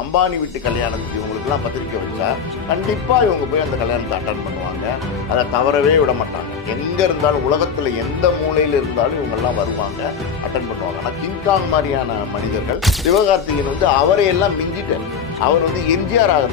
அம்பானி வீட்டு கல்யாணத்துக்கு இவங்களுக்குலாம் பத்திரிக்கை வச்சா கண்டிப்பாக இவங்க போய் அந்த கல்யாணத்தை அட்டன் பண்ணுவாங்க. அதை தவறவே விட மாட்டாங்க. எங்கே இருந்தாலும் உலகத்தில் எந்த மூலையில் இருந்தாலும் இவங்கெல்லாம் வருவாங்க, அட்டன் பண்ணுவாங்க. ஆனால் கிங்காங் மாதிரியான மனிதர்கள், சிவகார்த்திகேயன் வந்து அவரையெல்லாம் மிஞ்சிட்டார். அவர் வந்து எம்ஜிஆர் ஆக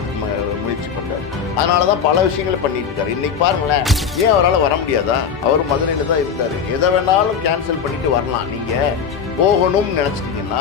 முயற்சி பண்ணுறாரு. அதனால தான் பல விஷயங்களை பண்ணிட்டு இருக்காரு. இன்னைக்கு பாருங்களேன், ஏன் அவரால் வர முடியாதா? அவர் மதுரையில் தான் இருந்தார். எதை வேணாலும் கேன்சல் பண்ணிட்டு வரலாம். நீங்கள் போகணும்னு நினச்சிட்டிங்கன்னா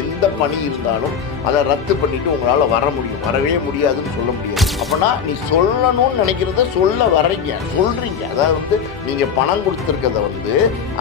எந்த பணி இருந்தாலும் அதை ரத்து பண்ணிவிட்டு உங்களால் வர முடியும். வரவே முடியாதுன்னு சொல்ல முடியாது. அப்போனா நீ சொல்லணும்னு நினைக்கிறத சொல்ல சொல்கிறீங்க. அதாவது வந்து நீங்கள் பணம் கொடுத்துருக்கத வந்து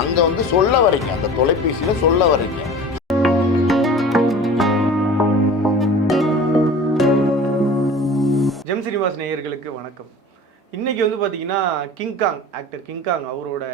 அங்கே வந்து சொல்ல வரீங்க, அந்த தொலைபேசியில் சொல்ல வரீங்க. ஜெம் சினிமாஸ் நேயர்களுக்கு வணக்கம். இன்றைக்கி வந்து பார்த்தீங்கன்னா ஆக்டர் கிங்காங் அவரோட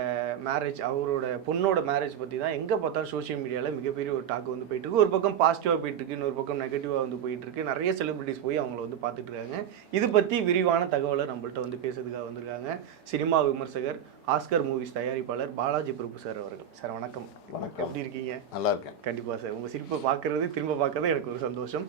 மேரேஜ், அவரோட பொண்ணோட மேரேஜ் பற்றி தான் எங்கே பார்த்தாலும் சோஷியல் மீடியாவில் மிகப்பெரிய ஒரு டாக் வந்து போயிட்டுருக்கு. ஒரு பக்கம் பாசிட்டிவாக போயிட்டுருக்கு, இன்னொரு பக்கம் நெகட்டிவாக வந்து போயிட்டுருக்கு. நிறைய செலிபிரிட்டிஸ் போய் அவங்கள வந்து பார்த்துட்டு இருக்காங்க. இது பற்றி விரிவான தகவலை நம்மள்ட்ட வந்து பேசுறதுக்காக வந்திருக்காங்க சினிமா விமர்சகர், ஆஸ்கர் மூவிஸ் தயாரிப்பாளர் பாலாஜி பிரபு சார் அவர்கள். சார் வணக்கம். வணக்கம். எப்படி இருக்கீங்க? நல்லா இருக்கேன். கண்டிப்பாக சார், உங்கள் சிரிப்பை திரும்ப பார்க்கறது எனக்கு ஒரு சந்தோஷம்.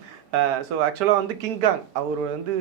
ஸோ ஆக்சுவலாக வந்து கிங்காங் அவர் வந்து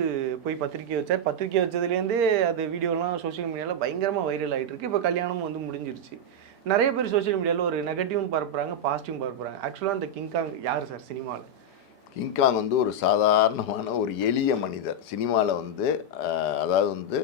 போய் பத்திரிக்கை வச்சார். பத்திரிக்கை வச்சதுலேருந்தே அது வீடியோலாம் சோஷியல் மீடியாவில் பயங்கரமாக வைரல் ஆகிட்டு இருக்கு. இப்போ கல்யாணமும் வந்து முடிஞ்சிருச்சு. நிறைய பேர் சோஷியல் மீடியாவில் ஒரு நெகட்டிவும் பரப்புறாங்க, பாசிட்டிவும் பரப்புறாங்க. ஆக்சுவலாக அந்த கிங்காங் யார் சார் சினிமாவில்? கிங்காங் வந்து ஒரு சாதாரணமான ஒரு எளிய மனிதர். சினிமாவில் வந்து அதாவது வந்து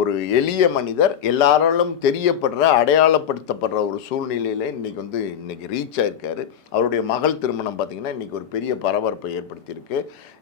ஒரு எளிய மனிதர், எல்லாராலும் தெரியப்படுற, அடையாளப்படுத்தப்படுற ஒரு சூழ்நிலையில் இன்றைக்கி ரீச் ஆகிருக்காரு. அவருடைய மகள் திருமணம் பார்த்திங்கன்னா இன்றைக்கி ஒரு பெரிய பரபரப்பை ஏற்படுத்தியிருக்கு.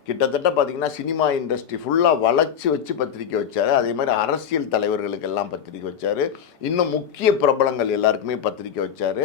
கிட்டத்தட்ட பார்த்திங்கன்னா சினிமா இண்டஸ்ட்ரி ஃபுல்லாக வளைச்சி வச்சு பத்திரிக்கை வச்சார். அதே மாதிரி அரசியல் தலைவர்களுக்கெல்லாம் பத்திரிக்கை வச்சார். இன்னும் முக்கிய பிரபலங்கள் எல்லாருக்குமே பத்திரிக்கை வச்சார்.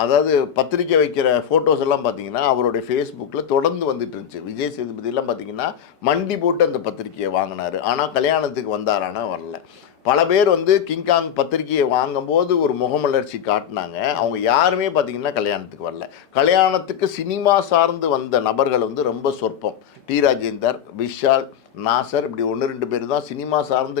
அதாவது பத்திரிக்கை வைக்கிற ஃபோட்டோஸ் எல்லாம் பார்த்திங்கன்னா அவருடைய ஃபேஸ்புக்கில் தொடர்ந்து வந்துட்டு இருந்துச்சு. விஜய் சேதுபதியெல்லாம் பார்த்திங்கன்னா மண்டி போட்டு அந்த பத்திரிக்கையை வாங்கினார். ஆனால் கல்யாணத்துக்கு வந்தாரானா வரல. பல பேர் வந்து கிங்காங் பத்திரிக்கையை வாங்கும்போது ஒரு முகமலர்ச்சி காட்டினாங்க. அவங்க யாருமே பார்த்திங்கன்னா கல்யாணத்துக்கு வரல. கல்யாணத்துக்கு சினிமா சார்ந்து வந்த நபர்கள் வந்து ரொம்ப சொற்பம். டி ராஜேந்தர், விஷால், நாசர், இப்படி 1-2 பேர் தான் சினிமா சார்ந்து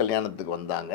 கல்யாணத்துக்கு வந்தாங்க.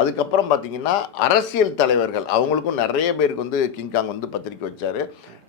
அதுக்கப்புறம் பார்த்திங்கன்னா அரசியல் தலைவர்கள் அவங்களுக்கும் நிறைய பேருக்கு வந்து கிங்காங் வந்து பத்திரிக்கை வச்சார்.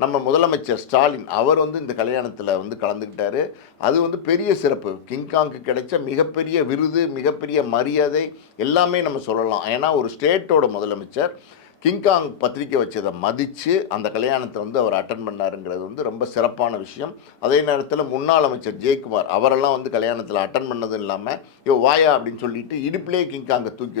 நம்ம முதலமைச்சர் ஸ்டாலின் அவர் வந்து இந்த கல்யாணத்தில் வந்து கலந்துக்கிட்டார். அது வந்து பெரிய சிறப்பு. கிங்காங்க்கு கிடைச்ச மிகப்பெரிய விருது, மிகப்பெரிய மரியாதை எல்லாமே நம்ம சொல்லலாம். ஏன்னா ஒரு ஸ்டேட்டோட முதலமைச்சர் கிங்காங் பத்திரிக்கை வச்சதை மதித்து அந்த கல்யாணத்தை வந்து அவர் அட்டன் பண்ணாருங்கிறது வந்து ரொம்ப சிறப்பான விஷயம். அதே நேரத்தில் முன்னாள் அமைச்சர் ஜெயக்குமார் அவரெல்லாம் வந்து கல்யாணத்தில் அட்டன் பண்ணதும் இல்லாமல் வாயா அப்படின்னு சொல்லிட்டு இடுப்பிலே கிங்காங்கை தூக்கி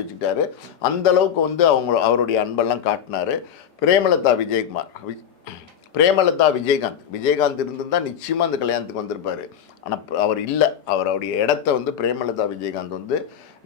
வச்சுக்கிட்டாரு. அந்தளவுக்கு வந்து அவருடைய அன்பெல்லாம் காட்டினார். பிரேமலதா விஜயகாந்த் இருந்திருந்தால் நிச்சயமாக அந்த கல்யாணத்துக்கு வந்திருப்பார். ஆனால் அவர் இல்லை. அவருடைய இடத்த வந்து பிரேமலதா விஜயகாந்த் வந்து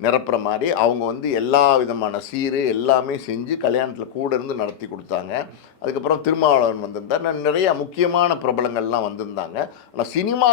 நிரப்புற மாதிரி அவங்க வந்து எல்லா விதமான சீரு எல்லாமே செஞ்சு கல்யாணத்தில் கூட இருந்து நடத்தி கொடுத்தாங்க. அதுக்கப்புறம் திருமாவளவன் வந்திருந்தார். நிறைய முக்கியமான பிரபலங்கள்லாம் வந்திருந்தாங்க. ஆனால் சினிமா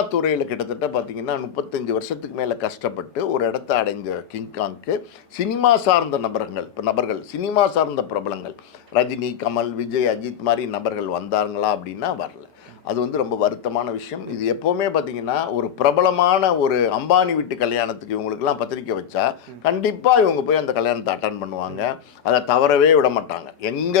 துறையில் கிட்டத்தட்ட பார்த்திங்கன்னா 35 வருஷத்துக்கு மேலே கஷ்டப்பட்டு ஒரு இடத்த அடைந்த கிங்காங்க்கு சினிமா சார்ந்த நபர்கள் சினிமா சார்ந்த பிரபலங்கள் ரஜினி, கமல், விஜய், அஜித் மாதிரி நபர்கள் வந்தாங்களா அப்படின்னா வரல. அது வந்து ரொம்ப வருத்தமான விஷயம். இது எப்போவுமே பார்த்திங்கன்னா ஒரு பிரபலமான ஒரு அம்பானி வீட்டு கல்யாணத்துக்கு இவங்களுக்கெல்லாம் பத்திரிக்கை வச்சா கண்டிப்பாக இவங்க போய் அந்த கல்யாணத்தை அட்டன் பண்ணுவாங்க. அதை தவறவே விட மாட்டாங்க. எங்கே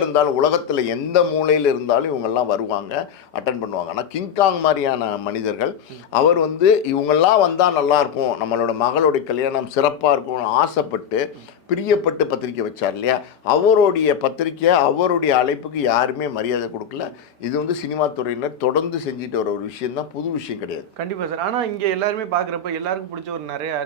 இருந்தாலும் உலகத்தில் எந்த மூலையில் இருந்தாலும் இவங்கெல்லாம் வருவாங்க, அட்டன் பண்ணுவாங்க. ஆனால் கிங்காங் மாதிரியான மனிதர்கள் அவர் வந்து இவங்கெல்லாம் வந்தால் நல்லாயிருக்கும், நம்மளோட மகளுடைய கல்யாணம் சிறப்பாக இருக்கும்னு ஆசைப்பட்டு பிரியப்பட்டு பத்திரிக்கை வச்சார் இல்லையா? அவருடைய பத்திரிக்கை, அவருடைய அழைப்புக்கு யாருமே மரியாதை கொடுக்கல. இது வந்து சினிமா துறையினர் தொடர்ந்து செஞ்சுட்டு வர ஒரு விஷயம் தான், புது விஷயம் கிடையாது. கண்டிப்பாக சார். ஆனால் இங்கே எல்லாருமே பார்க்குறப்ப எல்லாருக்கும் பிடிச்ச ஒரு நிறைய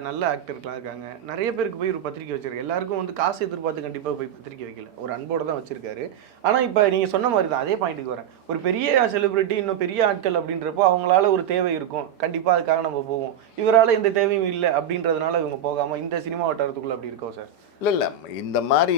நல்ல ஆக்டர்லாம் இருக்காங்க. நிறைய பேருக்கு போய் ஒரு பத்திரிக்கை வச்சிருக்காரு. எல்லாருக்கும் வந்து காசு எதிர்பார்த்து கண்டிப்பாக போய் பத்திரிக்கை வைக்கல, ஒரு அன்போடு தான் வச்சிருக்காரு. ஆனால் இப்போ நீங்கள் சொன்ன மாதிரி தான், அதே பாயிண்ட்டுக்கு வரேன். ஒரு பெரிய செலிபிரிட்டி, இன்னும் பெரிய ஆட்கள் அப்படின்றப்போ அவங்களால ஒரு தேவை இருக்கும், கண்டிப்பாக அதுக்காக நம்ம போவோம். இவரால் எந்த தேவையும் இல்லை அப்படின்றதுனால இவங்க போகாமல் இந்த சினிமா வட்டாரத்துக்குள்ளே அப்படி இருக்கோம் சார்? இல்லை, இந்த மாதிரி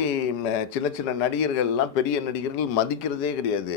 சின்ன நடிகர்கள்லாம் பெரிய நடிகர்கள் மதிக்கிறதே கிடையாது.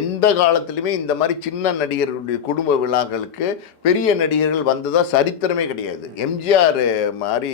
எந்த காலத்துலையுமே இந்த மாதிரி சின்ன நடிகர்களுடைய குடும்ப விழாக்களுக்கு பெரிய நடிகர்கள் வந்ததாக சரித்திரமே கிடையாது. எம்ஜிஆர் மாதிரி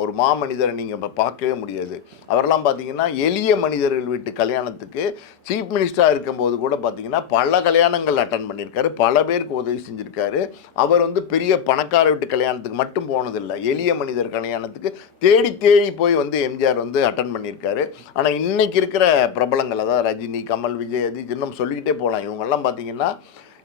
ஒரு மாமனிதரை நீங்கள் பார்க்கவே முடியாது. அவரெல்லாம் பார்த்தீங்கன்னா எளிய மனிதர்கள் வீட்டு கல்யாணத்துக்கு சீஃப் மினிஸ்டராக இருக்கும்போது கூட பார்த்தீங்கன்னா பல கல்யாணங்கள் அட்டன் பண்ணியிருக்காரு, பல பேருக்கு உதவி செஞ்சுருக்காரு. அவர் வந்து பெரிய பணக்கார வீட்டு கல்யாணத்துக்கு மட்டும் போனதில்லை, எளிய மனிதர் கல்யாணத்துக்கு தேடி போய் போய் வந்து எம்ஜிஆர் வந்து அட்டன் பண்ணியிருக்காரு. ஆனால் இன்னைக்கு இருக்கிற பிரபலங்கள், அதாவது ரஜினி, கமல், விஜய், அஜித் இன்னும் சொல்லிக்கிட்டே போகலாம். இவங்கெல்லாம் பார்த்தீங்கன்னா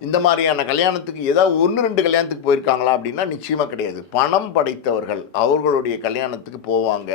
இந்த மாதிரியான கல்யாணத்துக்கு ஏதாவது 1-2 கல்யாணத்துக்கு போயிருக்காங்களா அப்படின்னா நிச்சயமாக கிடையாது. பணம் படைத்தவர்கள் அவர்களுடைய கல்யாணத்துக்கு போவாங்க,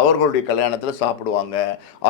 அவர்களுடைய கல்யாணத்தில் சாப்பிடுவாங்க,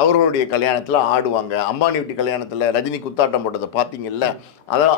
அவர்களுடைய கல்யாணத்தில் ஆடுவாங்க. அம்பானி வீட்டு கல்யாணத்தில் ரஜினி குத்தாட்டம் போட்டதை பார்த்தீங்கல்ல,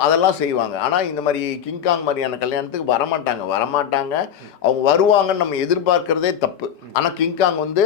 அதெல்லாம் செய்வாங்க. ஆனால் இந்த மாதிரி கிங்காங் மாதிரியான கல்யாணத்துக்கு வரமாட்டாங்க. அவங்க வருவாங்கன்னு நம்ம எதிர்பார்க்கறதே தப்பு. ஆனால் கிங்காங் வந்து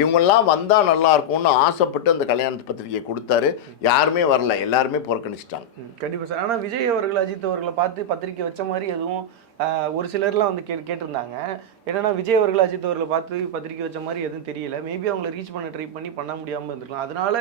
இவங்கெல்லாம் வந்தால் நல்லா இருக்கும்னு ஆசைப்பட்டு அந்த கல்யாணத்து பத்திரிகையை கொடுத்தாரு. யாருமே வரல, எல்லாருமே புறக்கணிச்சிட்டாங்க. கண்டிப்பாக சார். ஆனால் விஜய் அவர்கள், அஜித் அவர்களை பார்த்து பத்திரிக்கை வச்ச மாதிரி எதுவும் ஒரு சிலர்லாம் வந்து கேட்டிருந்தாங்க. என்னன்னா விஜய் அவர்கள், அஜித் அவர்களை பார்த்து பத்திரிக்கை வச்ச மாதிரி எதுவும் தெரியல. மேபி அவங்கள ரீச் பண்ண ட்ரை பண்ண முடியாமல் இருந்திருக்கலாம். அதனால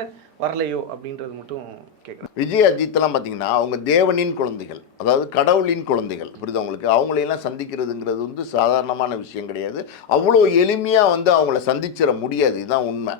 வரலையோ அப்படின்றது மட்டும் கேட்குறேன். விஜய், அஜித்லாம் பார்த்தீங்கன்னா அவங்க தேவனின் குழந்தைகள், அதாவது கடவுளின் குழந்தைகள். புரியுது அவங்களுக்கு? அவங்களையெல்லாம் சந்திக்கிறதுங்கிறது வந்து சாதாரணமான விஷயம் கிடையாது. அவ்வளோ எளிமையாக வந்து அவங்கள சந்திச்சிட முடியாது. இதுதான் உண்மை.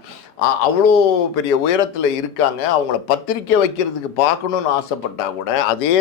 அவ்வளோ பெரிய உயரத்தில் இருக்காங்க. அவங்கள பத்திரிக்கை வைக்கிறதுக்கு பார்க்கணுன்னு ஆசைப்பட்டா கூட அதே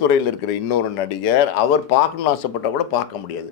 துறையில் இருக்கிற இன்னொரு நடிகர் அவர் பார்க்கணுன்னு ஆசைப்பட்டால் கூட பார்க்க முடியாது.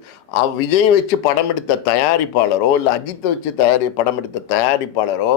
விஜய் வச்சு படம் எடுத்த தயாரிப்பாளரோ இல்லை அஜித்தை வச்சு படம் எடுத்த தயாரிப்பாளரோ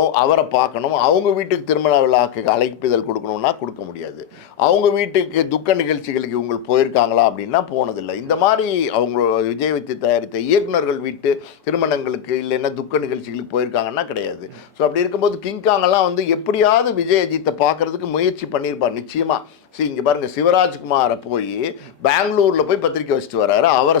அவரை பார்க்கணும். அவங்க வீட்டுக்கு திருமண விழாக்கு அழைப்பிதழ் கொடுக்கணும்னா கொடுக்க முடியாது. அவங்க வீட்டுக்கு துக்க நிகழ்ச்சிகளுக்கு இவங்க போயிருக்காங்களா அப்படின்னா போனதில்லை. இந்த மாதிரி அவங்க விஜய் வச்சு தயாரித்த இயக்குநர்கள் வீட்டு திருமணங்களுக்கு இல்லைன்னா துக்க நிகழ்ச்சிகளுக்கு போயிருக்காங்கன்னா கிடையாது. ஸோ அப்படி இருக்கும்போது கிங்காங்கெல்லாம் வந்து எப்படியாவது விஜய், அஜித்தை பார்க்கறதுக்கு முயற்சி பண்ணியிருப்பார் நிச்சயமாக. இங்கே பாருங்கள், சிவராஜ்குமாரை போய் பெங்களூரில் போய் பத்திரிக்கை வச்சுட்டு வர்றாரு, அவரை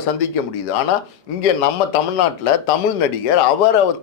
சந்திக்க முடியுது. ஆனால் இங்கே நம்ம தமிழ்நாட்டில் தமிழ் நடிகர்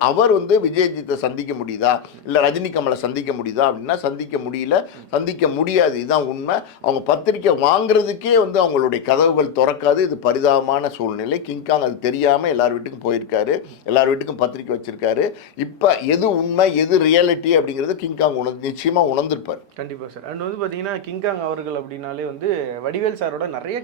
அவர் வந்து விஜய், அஜித்தை சந்திக்க முடியுதா, இல்லை ரஜினி, கமலை சந்திக்க முடியுதா அப்படின்னா சந்திக்க முடியாது. இதுதான் உண்மை. அவங்க பத்திரிக்கை வாங்குறதுக்கே வந்து அவங்களுடைய கதவுகள் திறக்காது. இது பரிதாபமான சூழ்நிலை. கிங்காங் அது தெரியாமல் எல்லார் வீட்டுக்கும் போயிருக்காரு, எல்லார் வீட்டுக்கும் பத்திரிக்கை வச்சிருக்காரு. இப்போ எது உண்மை, எது ரியாலிட்டி அப்படிங்கிறது கிங்காங் நிச்சயமாக உணர்ந்திருப்பார். கண்டிப்பாக சார். அண்ட் வந்து பார்த்தீங்கன்னா கிங்காங் அவர்கள் அப்படின்னாலே வந்து வடிவேல் சாரோட நிறைய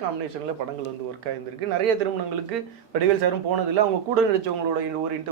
காம்பினேஷனில் படங்கள் வந்து ஒர்க் ஆகியிருந்திருக்கு. நிறைய திருமணங்களுக்கு வடிவேல் சாரும் போனதில்லை. அவங்க கூட நடிச்சவங்களோட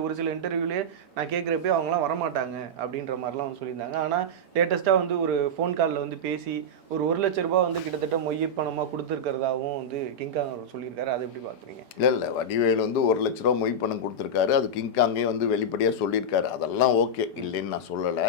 ஒரு சில இன்டர்வியூலேயே நான் கேட்குறப்பே அவங்களாம் வரமாட்டாங்க அப்படின்ற மாதிரிலாம் அவங்க சொல்லியிருந்தாங்க. ஆனால் லேட்டஸ்ட்டாக வந்து ஒரு ஃபோன் காலில் வந்து பேசி ஒரு 1 லட்ச ரூபா வந்து கிட்டத்தட்ட மொய் பணமாக கொடுத்துருக்கிறதாவும் வந்து கிங்காங் சொல்லியிருக்காரு. அதை எப்படி பார்க்குறீங்க? இல்லை வடிவேல் வந்து 1 லட்ச ரூபா மொய் பணம் கொடுத்துருக்காரு. அது கிங்காங்கே வந்து வெளிப்படையாக சொல்லியிருக்காரு. அதெல்லாம் ஓகே, இல்லைன்னு நான் சொல்லலை.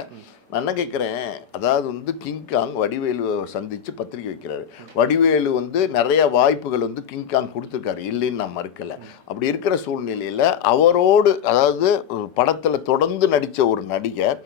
நான் என்ன கேட்குறேன், அதாவது வந்து கிங்காங் வடிவேலு சந்தித்து பத்திரிக்கை வைக்கிறாரு. வடிவேலு வந்து நிறைய வாய்ப்புகள் வந்து கிங்காங் கொடுத்துருக்காரு, இல்லைன்னு நான் மறுக்கலை. அப்படி இருக்கிற சூழ்நிலையில் அவரோடு, அதாவது படத்தில் தொடர்ந்து நடித்த ஒரு நடிகர்,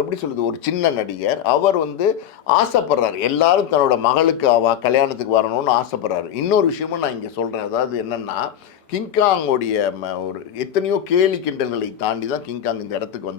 எப்படி சொல்கிறது, ஒரு சின்ன நடிகர், அவர் வந்து ஆசைப்படுறாரு. எல்லாரும் தன்னோட மகளுக்கு கல்யாணத்துக்கு வரணும்னு ஆசைப்படுறாரு. இன்னொரு விஷயமும் நான் இங்கே சொல்கிறேன். அதாவது என்னென்னா, கிங்காங்கோடைய ஒரு எத்தனையோ கேலி கிண்டல்களை தாண்டி தான் கிங்காங் இந்த இடத்துக்கு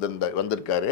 வந்திருக்காரு.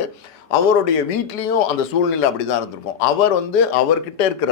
அவருடைய வீட்லேயும் அந்த சூழ்நிலை அப்படி தான் இருந்திருக்கும். அவர் வந்து அவர்கிட்ட இருக்கிற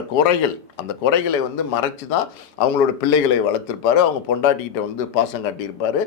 அந்த குறைகளை வந்து மறைச்சி தான் அவங்களோட பிள்ளைகளை வளர்த்துருப்பார். அவங்க பொண்டாட்டிக்கிட்ட வந்து பாசம் காட்டியிருப்பார்.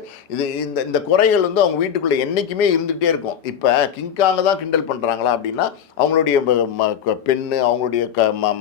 இந்த குறைகள் வந்து அவங்க வீட்டுக்குள்ளே என்றைக்குமே இருந்துகிட்டே இருக்கும். இப்போ கிங்காங்க தான் கிண்டல் பண்ணுறாங்களா அப்படின்னா, அவங்களுடைய பெண்ணு, அவங்களுடைய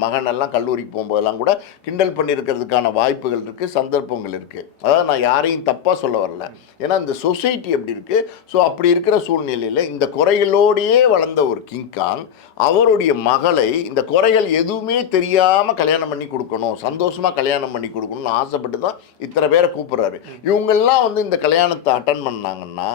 மகனெல்லாம் கல்லூரிக்கு போகும்போதெல்லாம் கூட கிண்டல் பண்ணியிருக்கிறதுக்கான வாய்ப்புகள் இருக்குது, சந்தர்ப்பங்கள் இருக்குது. அதாவது நான் யாரையும் தப்பாக சொல்ல வரல. ஏன்னா இந்த சொசைட்டி அப்படி இருக்குது. ஸோ அப்படி இருக்கிற சூழ்நிலையில் இந்த குறைகளோடையே வளர்ந்த ஒரு கிங்காங் அவருடைய மகளை இந்த குறைகள் எதுவுமே தெரியாமல் கல்யாணம் பண்ணி கொடுக்கணும், சந்தோஷமாக கல்யாணம் பண்ணி கொடுக்கணும்னு ஆசைப்பட்டு தான் இத்தனை பேரை கூப்பிட்றாரு. இவங்கெல்லாம் வந்து இந்த கல்யாணத்தை அட்டன் பண்ணாங்கன்னா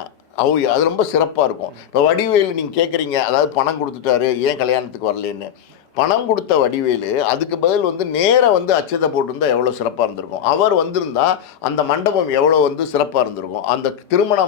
அது ரொம்ப சிறப்பாக இருக்கும். இப்போ வடிவேலு நீங்கள் கேட்குறீங்க, அதாவது பணம் கொடுத்துட்டாரு, ஏன் கல்யாணத்துக்கு வரலன்னு. பணம் கொடுத்த வடிவேலு அதுக்கு பதில் வந்து நேராக வந்து அச்சத்தை போட்டிருந்தால் எவ்வளோ சிறப்பாக இருந்திருக்கும். அவர் வந்திருந்தால் அந்த மண்டபம் எவ்வளோ வந்து சிறப்பாக இருந்திருக்கும். அந்த திருமண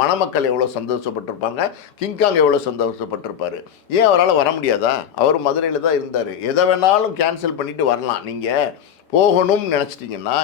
மணமக்கள் எவ்வளோ சந்தோஷப்பட்டிருப்பாங்க, கிங்காங் எவ்வளோ சந்தோஷப்பட்டிருப்பார். ஏன் அவரால் வர முடியாதா? அவர் மதுரையில் தான் இருந்தார். எதை வேணாலும் கேன்சல் பண்ணிவிட்டு வரலாம். நீங்கள் போகணும்னு நினச்சிட்டிங்கன்னா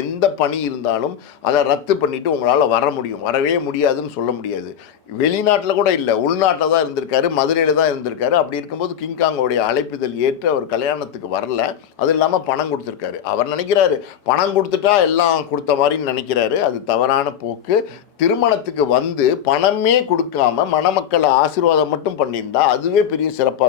எந்த பணி இருந்தாலும் அதை ரத்து பண்ணிவிட்டு உங்களால் வர முடியும். வரவே முடியாதுன்னு சொல்ல முடியாது. வெளிநாட்டில் கூட இல்லை, உள்நாட்டில் தான் இருந்திருக்காரு, மதுரையில் தான் இருந்திருக்காரு. அப்படி இருக்கும்போது கிங்காங்கோடைய அழைப்புதல் ஏற்று அவர் கல்யாணத்துக்கு வரல. அது இல்லாமல் பணம் கொடுத்துருக்காரு. அவர் நினைக்கிறாரு பணம் கொடுத்துட்டா எல்லாம் கொடுத்த மாதிரின்னு நினைக்கிறாரு. அது தவறான போக்கு. திருமணத்துக்கு வந்து பணமே கொடுக்காம மணமக்களை ஆசீர்வாதம் மட்டும் பண்ணியிருந்தா அதுவே பெரிய சிறப்பாக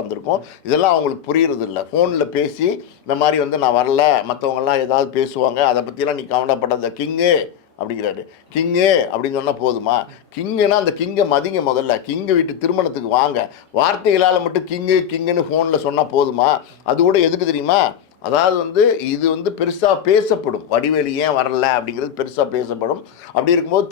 இருந்திருக்கும். இதெல்லாம் அவங்களுக்கு புரியுறது இல்லை. ஃபோனில் பேசி இந்த மாதிரி வந்து நான் வரல, மற்றவங்கெல்லாம் ஏதாவது பேசுவாங்க, அதை பற்றிலாம் நீ கவலைப்படாத கிங்கு அப்படிங்கிறாரு. கிங்கு அப்படின்னு சொன்னால் போதுமா? கிங்குன்னா அந்த கிங்கை மதிங்க. முதல்ல கிங்கு வீட்டு திருமணத்துக்கு வாங்க. வார்த்தைகளால் மட்டும் கிங்குன்னு ஃபோனில் சொன்னால் போதுமா? அது கூட எதுக்கு தெரியுமா? அதாவது வந்து இது வந்து பெருசாக பேசப்படும், வடிவேலு ஏன் வரல அப்படிங்கிறது பெருசாக பேசப்படும். அப்படி இருக்கும்போது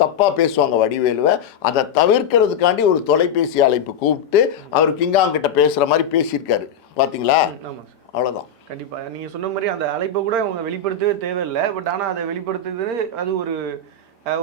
தப்பாக பேசுவாங்க வடிவேலுவை. அதை தவிர்க்கிறதுக்காண்டி ஒரு தொலைபேசி அழைப்பு கூப்பிட்டு அவர் கிங்காங் கிட்ட பேசுகிற மாதிரி பேசியிருக்காரு. பார்த்தீங்களா? ஆமாம் சார். அவ்வளோதான். கண்டிப்பாக நீங்கள் சொன்ன மாதிரி அந்த அழைப்பை கூட அவங்க வெளிப்படுத்தவே தேவையில்லை. பட் ஆனால் அதை வெளிப்படுத்துறது அது ஒரு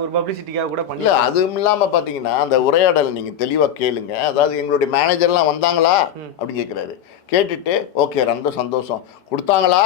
ஒரு பப்ளிசிட்டிக்காக கூட இல்லை, பண்ணல. அதுவும் இல்லாமல் பார்த்தீங்கன்னா அந்த உரையாடல் நீங்கள் தெளிவாக கேளுங்க. அதாவது எங்களுடைய மேனேஜர்லாம் வந்தாங்களா அப்படின்னு கேட்குறாரு. கேட்டுட்டு ஓகே ரொம்ப சந்தோஷம் கொடுத்தாங்களா,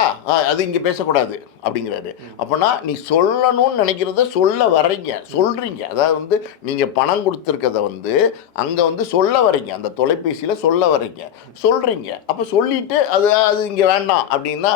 அது இங்கே பேசக்கூடாது அப்படிங்கிறாரு. அப்போனா நீ சொல்லணும்னு நினைக்கிறத சொல்கிறீங்க. அதாவது வந்து நீங்கள் பணம் கொடுத்துருக்கத வந்து அங்கே வந்து சொல்ல வரீங்க, அந்த தொலைபேசியில் சொல்கிறீங்க. அப்போ சொல்லிவிட்டு அது இங்கே வேண்டாம் அப்படின்னா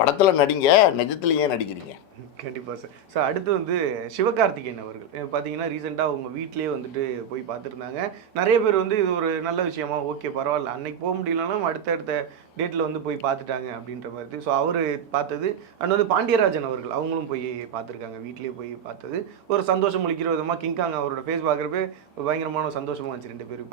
படத்தில் நடிங்க, நிஜத்தில் ஏன் நடிக்கிறீங்க? கண்டிப்பாக சார். சார் அடுத்து வந்து சிவகார்த்திகேயன் அவர்கள் பார்த்தீங்கன்னா ரீசெண்டாக அவங்க வீட்டிலேயே வந்துட்டு போய் பார்த்துருந்தாங்க. நிறைய பேர் வந்து இது ஒரு நல்ல விஷயமா, ஓகே பரவாயில்ல, அன்னைக்கு போக முடியலனாலும் அடுத்தடுத்த டேட்டில் வந்து போய் பார்த்துட்டாங்க அப்படின்ற மாதிரி. ஸோ அவர் பார்த்தது அண்ட் வந்து பாண்டியராஜன் அவர்கள் அவங்களும் போய் பார்த்துருக்காங்க, வீட்லேயே போய் பார்த்தது ஒரு சந்தோஷம் அளிக்கிற விதமாக. கிங்காங் அவரோட ஃபேஸ் பார்க்குறப்ப பயங்கரமான சந்தோஷமாக இருந்துச்சு ரெண்டு பேரும்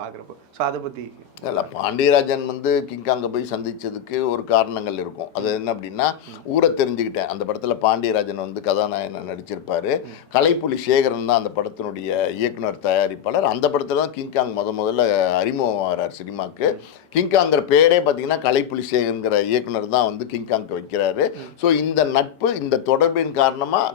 பார்க்குறப்போ. ஸோ அதை பற்றி இல்லை, பாண்டியராஜன் வந்து கிங்காங்கை போய் சந்தித்ததுக்கு ஒரு காரணங்கள் இருக்கும். அது என்ன அப்படின்னா, ஊரை தெரிஞ்சுக்கிட்டேன் அந்த படத்தில் பாண்டியராஜன் வந்து கதாநாயகன் நடிச்சிருப்பார். கலைப்புலி சேகரன் தான் அந்த படத்தினுடைய இயக்குனர் தயாரிப்பாளர். அந்த படத்தில் தான் கிங்காங் முதல்ல அறிமுகம் ஆகிறார் சினிமாவுக்கு. கிங்காங்கிற பேரே பார்த்தீங்கன்னா கலைப்புலி சேகருங்கிற இயக்குனர் தான் வந்து கிங்காங்க்கு வைக்கிறாரு. ஸோ இந்த நட்பு, இந்த தொடர்பின் காரணமாக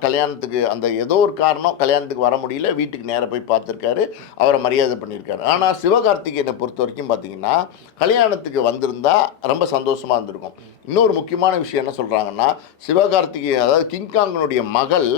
கல்யாணத்துக்கு அந்த ஏதோ ஒரு காரணம் கல்யாணத்துக்கு வர முடியல, வீட்டுக்கு நேராக போய் பார்த்துருக்காரு, அவரை மரியாதை பண்ணியிருக்காரு. ஆனால் சிவகார்த்திகேயனை பொறுத்த வரைக்கும் பார்த்தீங்கன்னா கல்யாணத்துக்கு வந்திருந்தா ரொம்ப சந்தோஷமாக இருந்திருக்கும். இன்னொரு முக்கியமான விஷயம் என்ன சொல்கிறாங்கன்னா, சிவகார்த்திகேயன் அதாவது கிங்காங்கனுடைய மகள்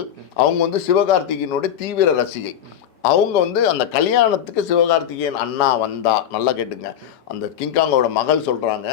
அவங்க வந்து சிவகார்த்திகேயனுடைய தீவிர ரசிகை. அவங்க வந்து அந்த கல்யாணத்துக்கு சிவகார்த்திகேயன் அண்ணா வந்தா, நல்லா கேட்டுங்க, அந்த கிங்காங்கோட மகள் சொல்கிறாங்க,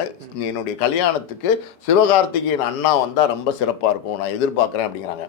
என்னுடைய கல்யாணத்துக்கு சிவகார்த்திகேயன் அண்ணா வந்தால் ரொம்ப சிறப்பாக இருக்கும், நான் எதிர்பார்க்குறேன் அப்படிங்கிறாங்க.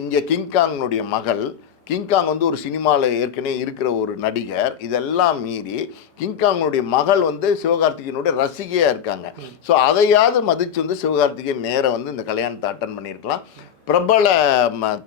இங்கே கிங்காங்கனுடைய மகள், கிங்காங் வந்து ஒரு சினிமாவில் ஏற்கனவே இருக்கிற ஒரு நடிகர், இதெல்லாம் மீறி கிங்காங்கனுடைய மகள் வந்து சிவகார்த்திகேயனுடைய ரசிகையாக இருக்காங்க. ஸோ அதையாவது மதித்து வந்து சிவகார்த்திகேயன் நேரம் வந்து இந்த கல்யாணத்தை அட்டன் பண்ணியிருக்கலாம். பிரபல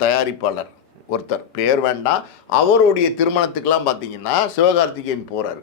தயாரிப்பாளர் ஒருத்தர், பேர் வேண்டாம், அவருடைய திருமணத்துக்கெல்லாம் பார்த்தீங்கன்னா சிவகார்த்திகேயன் போகிறாரு.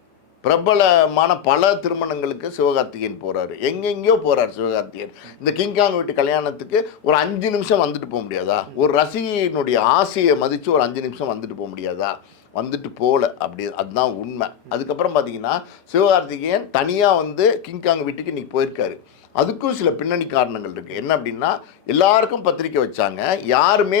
பிரபலமான பல திருமணங்களுக்கு சிவகார்த்திகேயன் போகிறாரு, எங்கெங்கேயோ போகிறார் சிவகார்த்திகேயன். இந்த கிங்காங் வீட்டு கல்யாணத்துக்கு ஒரு 5 நிமிஷம் வந்துட்டு போக முடியாதா? ஒரு ரசிகையினுடைய ஆசையை மதித்து ஒரு 5 நிமிஷம் வந்துட்டு போக முடியாதா? வந்துட்டு போகல. அப்படி அதுதான் உண்மை. அதுக்கப்புறம் பார்த்தீங்கன்னா சிவகார்த்திகேயன் தனியாக வந்து கிங்காங் வீட்டுக்கு இன்றைக்கி போயிருக்காரு. அதுக்கும் சில பின்னணி காரணங்கள் இருக்குது. என்ன அப்படின்னா, எல்லாருக்கும் பத்திரிக்கை வச்சாங்க, யாருமே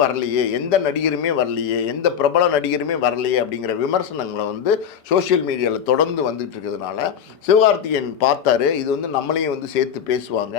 வரலையே, எந்த நடிகருமே வரலையே, எந்த பிரபல நடிகருமே வரலையே அப்படிங்கிற விமர்சனங்களை வந்து சோஷியல் மீடியாவில் தொடர்ந்து வந்துட்டு இருக்கிறதுனால சிவகார்த்திகேயன் பார்த்தாரு, இது வந்து நம்மளையும் வந்து சேர்த்து பேசுகிறாங்க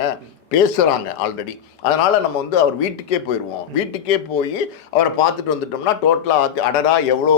ஆல்ரெடி, அதனால் நம்ம வந்து அவர் வீட்டுக்கே போயிடுவோம். வீட்டுக்கே போய் அவரை பார்த்துட்டு வந்துட்டோம்னா டோட்டலாக அடரா எவ்வளோ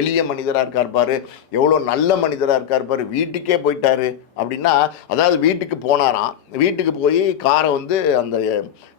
எளிய மனிதராக இருக்கார் பாரு, எவ்வளோ நல்ல மனிதராக இருக்கார் பாரு, வீட்டுக்கே போயிட்டாரு அப்படின்னா, அதாவது வீட்டுக்கு போனாராம், வீட்டுக்கு போய் காரை வந்து அந்த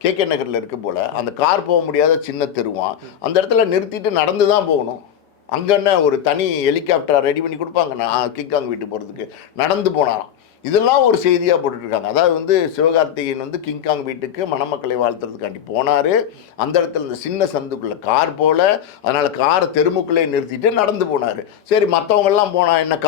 கேகே நகரில் இருக்க போல் அந்த கார் போக முடியாத சின்ன தெருவான், அந்த இடத்துல நிறுத்திட்டு நடந்து தான் போகணும். அங்கே என்ன ஒரு தனி ஹெலிகாப்டரை ரெடி பண்ணி கொடுப்பாங்க கிங்காங் வீட்டுக்கு போகிறதுக்கு, நடந்து போனாராம். இதெல்லாம் ஒரு செய்தியாக போட்டுட்ருக்காங்க. அதாவது வந்து சிவகார்த்திகேயன் வந்து கிங்காங் வீட்டுக்கு மணமக்களை வாழ்த்துறதுக்காண்டி போனார். அந்த இடத்துல இந்த சின்ன சந்துக்குள்ளே கார் போல், அதனால் காரை தெருமுக்குள்ளே நிறுத்திட்டு நடந்து போனார். சரி, மற்றவங்கெல்லாம் போனால் என்ன,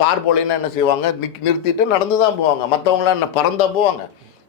கார் போலேன்னா என்ன செய்வாங்க, நிறுத்திட்டு நடந்து தான் போவாங்க. மற்றவங்களாம் என்ன பறந்தா போவாங்க?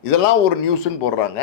இதெல்லாம் ஒரு நியூஸுன்னு போடுறாங்க.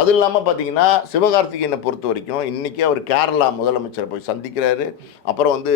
அது இல்லாமல் பார்த்தீங்கன்னா சிவகார்த்திகேயனை பொறுத்த வரைக்கும் இன்றைக்கி அவர் கேரளா முதலமைச்சரை போய் சந்திக்கிறாரு. அப்புறம் வந்து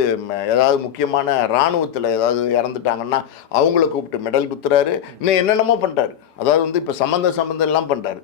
ஏதாவது முக்கியமான இராணுவத்தில் ஏதாவது இறந்துட்டாங்கன்னா அவங்கள கூப்பிட்டு மெடல் குத்துறாரு. இன்னும் என்னென்னமோ பண்ணுறாரு. அதாவது வந்து இப்போ சம்மந்தம் எல்லாம் பண்ணுறாரு.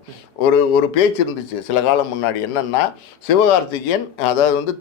ஒரு பேச்சு இருந்துச்சு சில காலம் முன்னாடி, என்னென்னா சிவகார்த்திகேயன் அதாவது வந்து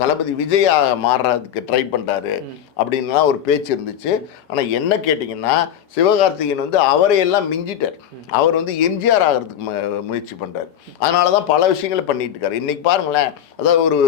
தளபதி விஜயாக மாறுறதுக்கு ட்ரை பண்ணுறாரு அப்படின்லாம் ஒரு பேச்சு இருந்துச்சு. ஆனால் என்ன கேட்டிங்கன்னா, சிவகார்த்திகேயன் வந்து அவரையெல்லாம் மிஞ்சிட்டார். அவர் வந்து எம்ஜிஆர் ஆகிறதுக்கு முயற்சி பண்ணுறாரு. அதனால தான் பல விஷயங்களை பண்ணிட்டு இருக்காரு. இன்றைக்கி பாருங்களேன், அதாவது ஒரு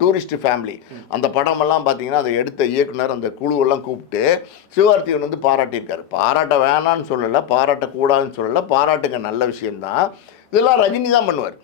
டூரிஸ்ட் ஃபேமிலி அந்த படமெல்லாம் பார்த்தீங்கன்னா அதை எடுத்த இயக்குனர் அந்த குழுவெல்லாம் கூப்பிட்டு சிவகார்த்திகேயன் வந்து பாராட்டியிருக்காரு. பாராட்ட வேணான்னு சொல்லலை, பாராட்டக்கூடாதுன்னு சொல்லலை, பாராட்டுங்க, நல்ல விஷயந்தான். இதெல்லாம் ரஜினி தான் பண்ணுவார்.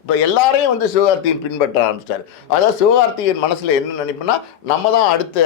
இப்போ எல்லாரையும் வந்து சிவகார்த்திகேயன் பின்பற்ற ஆரம்பிச்சிட்டார். அதாவது சிவகார்த்திகேயன் மனசில் என்ன நினைப்புன்னா, நம்ம தான் அடுத்த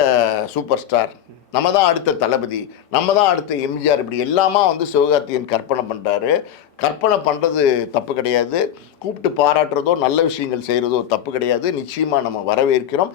சூப்பர் ஸ்டார், நம்ம தான் அடுத்த தளபதி, நம்ம தான் அடுத்த எம்ஜிஆர், இப்படி எல்லாமா வந்து சிவகார்த்திகேயன் கற்பனை பண்ணுறாரு. கற்பனை பண்ணுறது தப்பு கிடையாது, கூப்பிட்டு பாராட்டுறதோ நல்ல விஷயங்கள் செய்கிறதோ தப்பு கிடையாது. நிச்சயமாக நம்ம வரவேற்கிறோம்.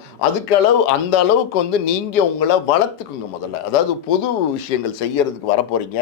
அந்த அளவுக்கு வந்து நீங்கள் உங்களை வளர்த்துக்குங்க முதல்ல. அதாவது பொது விஷயங்கள் செய்கிறதுக்கு வரப்போகிறீங்க,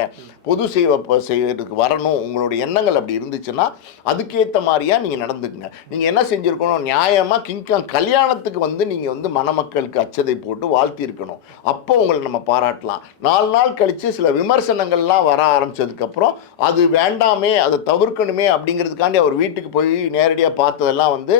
பொது செய்கிறதுக்கு வரணும், உங்களுடைய எண்ணங்கள் அப்படி இருந்துச்சுன்னா அதுக்கேற்ற மாதிரியா நீங்கள் நடந்துக்குங்க. நீங்கள் என்ன செஞ்சுருக்கணும், நியாயமாக கிங்காங் கல்யாணத்துக்கு வந்து நீங்கள் வந்து மணமக்களுக்கு அச்சதை போட்டு வாழ்த்தியிருக்கணும். அப்போ உங்களை நம்ம பாராட்டலாம். 4 நாள் கழித்து சில விமர்சனங்கள்லாம் வர ஆரம்பித்ததுக்கப்புறம் அது வேண்டாமே, அதை தவிர்க்கணுமே அப்படிங்கிறதுக்காண்டி அவர் வீட்டுக்கு போய் நேரடியாக பார்த்ததெல்லாம் வந்து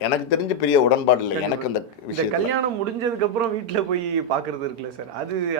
எனக்கு தெரிஞ்ச பெரிய உடன்பாடு இல்லை. எனக்கு அந்த இந்த கல்யாணம் முடிஞ்சதுக்கு அப்புறம் வீட்டில் போய் பார்க்கறது இருக்குல்ல சார்,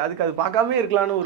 அதுக்கு அது பார்க்காம இருக்கலான்னு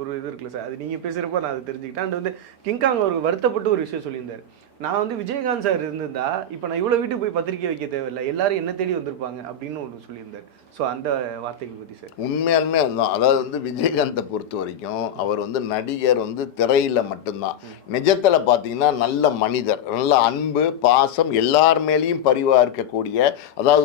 ஒரு இது இருக்குல்ல சார், அது நீங்கள் பேசுகிறப்ப நான் அதை தெரிஞ்சுக்கிட்டேன். அண்ட் வந்து கிங்காங் அவருக்கு வருத்தப்பட்டு ஒரு விஷயம் சொல்லியிருந்தார். நான் வந்து விஜயகாந்த் சார் இருந்திருந்தா இப்போ நான் இவ்வளோ வீட்டுக்கு போய் பத்திரிக்கை வைக்க தேவையில்லை, எல்லாரும் என்ன தேடி வந்திருப்பாங்க அப்படின்னு ஒன்று சொல்லியிருந்தார். ஸோ அந்த வார்த்தைகள் பற்றி சார். உண்மையாலுமே அதுதான். அதாவது வந்து விஜயகாந்தை பொறுத்த வரைக்கும் அவர் வந்து நடிகர் வந்து திரையில் மட்டும்தான். நிஜத்தில் பார்த்தீங்கன்னா நல்ல மனிதர், நல்ல அன்பு பாசம், எல்லார் மேலேயும் பரிவாக இருக்கக்கூடிய, அதாவது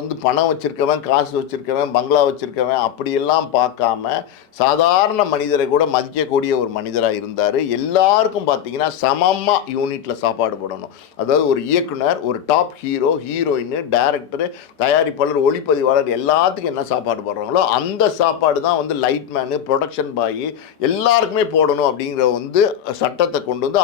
வந்து பணம் வச்சுருக்கவன், காசு வச்சுருக்கவன், பங்களா வச்சுருக்கவன் அப்படியெல்லாம் பார்க்காம சாதாரண மனிதரை கூட மதிக்கக்கூடிய ஒரு மனிதராக இருந்தார். எல்லாருக்கும் பார்த்தீங்கன்னா சமமாக யூனிட்டில் சாப்பாடு போடணும். அதாவது ஒரு இயக்குனர், ஒரு டாப் ஹீரோ, ஹீரோயின், டைரக்டர், தயாரிப்பாளர், ஒளிப்பதிவாளர் எல்லாத்துக்கும் என்ன சாப்பாடு போடுறாங்களோ அந்த சாப்பாடு தான் வந்து லைட்மேனு, ப்ரொடக்ஷன் பாய் எல்லாருக்குமே போடணும் அப்படிங்கிற வந்து சட்டத்தை கொண்டு வந்து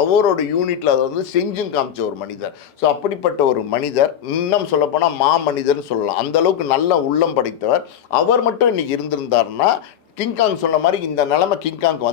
அவரோட யூனிட்டில் அதை வந்து செஞ்சும் காமிச்ச ஒரு மனிதர். ஸோ அப்படிப்பட்ட ஒரு மனிதர், இன்னும் சொல்லப்போனால் மாமனிதர்னு சொல்லலாம். அந்த அளவுக்கு நல்ல உள்ளம் படைத்தவர். அவர் மட்டும் இன்னைக்கு இருந்திருந்தாருன்னா கிங்காங் சொன்ன மாதிரி இந்த நிலைமை கிங்காங்க்கு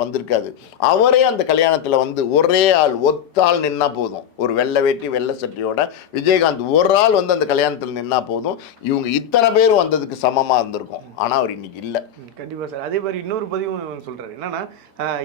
வந்திருக்காது. அவரே அந்த கல்யாணத்தில் வந்து ஒரே ஆள் ஒத்தாள் நின்னா போதும், ஒரு வெள்ளை வேட்டி வெள்ளை சட்டையோட விஜயகாந்த் ஒரு ஆள் வந்து அந்த கல்யாணத்தில் நின்னா போதும், இவங்க இத்தனை பேர் வந்ததுக்கு சமமாக இருந்திருக்கும். ஆனால் அவர் இன்னைக்கு இல்லை. கண்டிப்பாக சார். அதே மாதிரி இன்னொரு பதிவும் சொல்கிறாரு என்னன்னா,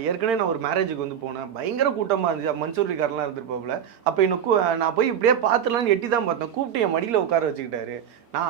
ஏற்கனவே நான் ஒரு மேரேஜுக்கு வந்து போனேன், பயங்கர கூட்டமாக இருந்துச்சு, மன்சூரிக்காரெலாம் இருந்திருப்பாப்புல. அப்போ எனக்கு நான் போய் இப்படியே பார்த்துலான்னு எட்டி தான் பார்த்தேன், கூப்பிட்டு என் மடியில் உட்கார வச்சுக்கிட்டாரு.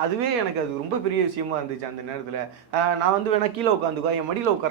அதுவே எனக்கு அது ரொம்ப பெரிய விஷயமா இருந்துச்சு அந்த நேரத்தில். நான் வந்து வேணா கீழே உட்காந்துக்கோ, என் மடியில்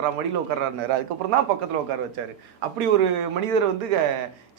உட்கார்றாருனாரு. அதுக்கப்புறம் தான் பக்கத்தில் உட்கார வச்சார். அப்படி ஒரு மனிதரை வந்து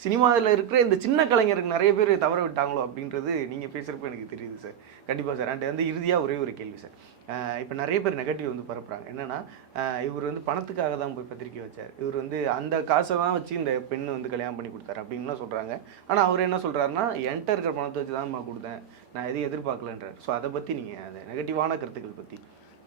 சினிமாவில் இருக்கிற இந்த சின்ன கலைஞருக்கு நிறைய பேர் தவற விட்டாங்களோ அப்படின்றது நீங்கள் பேசுகிறப்ப எனக்கு தெரியுது சார். கண்டிப்பாக சார். அண்ட் வந்து இறுதியாக ஒரே ஒரு கேள்வி சார். இப்போ நிறைய பேர் நெகட்டிவ் வந்து பரப்புகிறாங்க. என்னென்னா, இவர் வந்து பணத்துக்காக தான் போய் பத்திரிக்கை வச்சார், இவர் வந்து அந்த காசை தான் வச்சு இந்த பெண்ணை வந்து கல்யாணம் பண்ணி கொடுத்தாரு அப்படின்லாம் சொல்கிறாங்க. ஆனால் அவர் என்ன சொல்கிறாருன்னா, என்கிட்ட இருக்கிற பணத்தை வச்சு தான் நான் கொடுத்தேன், நான் எதையும் எதிர்பார்க்கலன்றார். ஸோ அதை பற்றி நீங்கள் அந்த நெகட்டிவான கருத்துக்கள் பற்றி.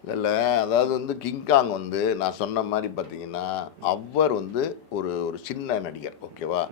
இல்லை, அதாவது வந்து கிங்காங் வந்து நான் சொன்ன மாதிரி பார்த்தீங்கன்னா அவர் வந்து ஒரு சின்ன நடிகர், ஓகேவா.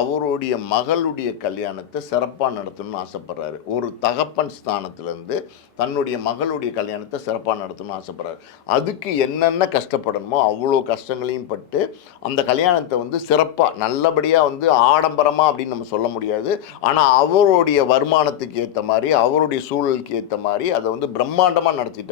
அவருடைய மகளுடைய கல்யாணத்தை சிறப்பாக நடத்தணும்னு ஆசைப்பட்றாரு. ஒரு தகப்பன் ஸ்தானத்துலேருந்து தன்னுடைய மகளுடைய கல்யாணத்தை சிறப்பாக நடத்தணும்னு ஆசைப்பட்றாரு. அதுக்கு என்னென்ன கஷ்டப்படணுமோ அவ்வளோ கஷ்டங்களையும் பட்டு அந்த கல்யாணத்தை வந்து சிறப்பாக நல்லபடியாக வந்து ஆடம்பரமாக அப்படின்னு நம்ம சொல்ல முடியாது, ஆனால் அவருடைய வருமானத்துக்கு ஏற்ற மாதிரி, அவருடைய சூழலுக்கு ஏற்ற மாதிரி அதை வந்து பிரம்மாண்டமாக நடத்திட்டார்.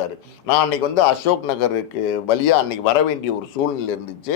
நான் அன்னைக்கு வந்து அசோக் நகருக்கு வழியாக அன்னைக்கு வர வேண்டிய ஒரு சூழ்நிலை இருந்துச்சு.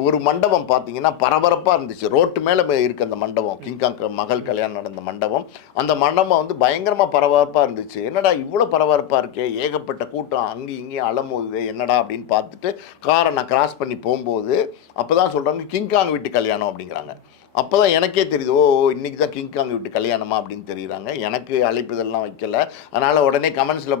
ஒரு மண்டபம் பார்த்தீங்கன்னா பரபரப்பாக இருந்துச்சு. ரோட்டு மேலே இருக்குது அந்த மண்டபம், கிங்காங் மகள் கல்யாணம் நடந்த மண்டபம். அந்த மண்டபம் வந்து பயங்கரமாக பரபரப்பாக இருந்துச்சு. என்னடா இவ்வளோ பரபரப்பாக இருக்கே, ஏகப்பட்ட கூட்டம் அங்கேயும் இங்கேயும் அலமோதுது என்னடா அப்படின்னு பார்த்துட்டு காரை நான் கிராஸ் பண்ணி போகும்போது அப்போ தான் சொல்கிறாங்க கிங்காங் வீட்டு கல்யாணம் அப்படிங்கிறாங்க. அப்போ தான் எனக்கே தெரியுது, ஓ இன்றைக்கி தான் கிங்காங் வீட்டு கல்யாணமா அப்படின்னு தெரியுறாங்க. எனக்கு அழைப்புதெல்லாம் வைக்கல, அதனால் உடனே கமெண்ட்ஸில்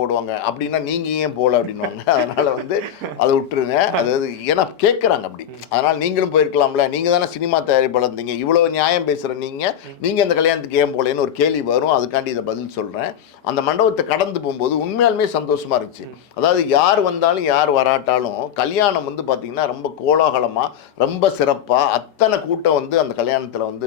போடுவாங்க அப்படின்னா நீங்கள் ஏன் போகல அப்படின்வாங்க. அதனால் வந்து அதை விட்டுருங்க. அதாவது ஏன்னா கேட்குறாங்க அப்படி, அதனால் நீங்களும் போயிருக்கலாம்ல, நீங்கள் தானே சினிமா தயாரிப்பாளர் இருந்தீங்க, இவ்வளோ நியாயம் பேசுகிற நீங்கள் அந்த கல்யாணத்துக்கு ஏன் போகலன்னு ஒரு கேள்வி வரும். அதுக்காண்டி இதை பதில் சொல்கிறேன். அந்த மண்டபத்தை கடந்து போகும்போது உண்மையாலுமே சந்தோஷமாக இருந்துச்சு. அதாவது யார் வந்தாலும் யார் வராட்டாலும் கல்யாணம் வந்து பார்த்திங்கன்னா ரொம்ப கோலாகலமாக ரொம்ப சிறப்பாக அத்தனை கூட்டம் வந்து அந்த கல்யாணத்தில் வந்து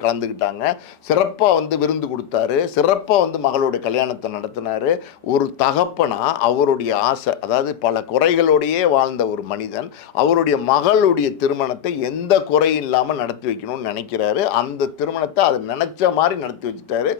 கலந்துக்கிட்டாங்க. சிறப்பாக வந்து விருந்து கொடுத்தாரு, சிறப்பாக வந்து மகளுடைய கல்யாணத்தை நடத்தினார். ஒரு தகப்பனா அவருடைய ஆசை, அதாவது பல குறைகளோடையே வாழ்ந்த ஒரு மனிதன் அவருடைய மகளுடைய திருமணத்தை எந்த குறையும் இல்லாமல் நடத்தி வைக்கணும்னு நினைக்கிறாரு. அந்த திருமணத்தை அது நினச்ச மாதிரி நடத்தி வச்சுட்டாரு.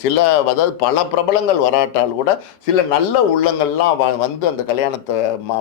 சில, அதாவது பல பிரபலங்கள் வராட்டால் கூட சில நல்ல உள்ளங்கள்லாம் வந்து அந்த கல்யாணத்தை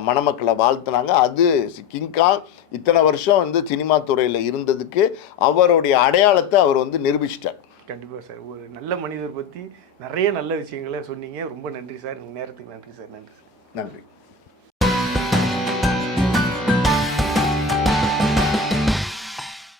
மணமக்களை வாழ்த்துனாங்க. அது கிங்காங் இத்தனை வருஷம் வந்து சினிமா துறையில் இருந்ததுக்கு அவருடைய அடையாளத்தை அவர் வந்து நிரூபிச்சிட்டார். கண்டிப்பாக சார். ஒரு நல்ல மனிதர் பற்றி நிறைய நல்ல விஷயங்களை சொன்னீங்க. ரொம்ப நன்றி சார். நேரத்துக்கு நன்றி சார். நன்றி சார். நன்றி.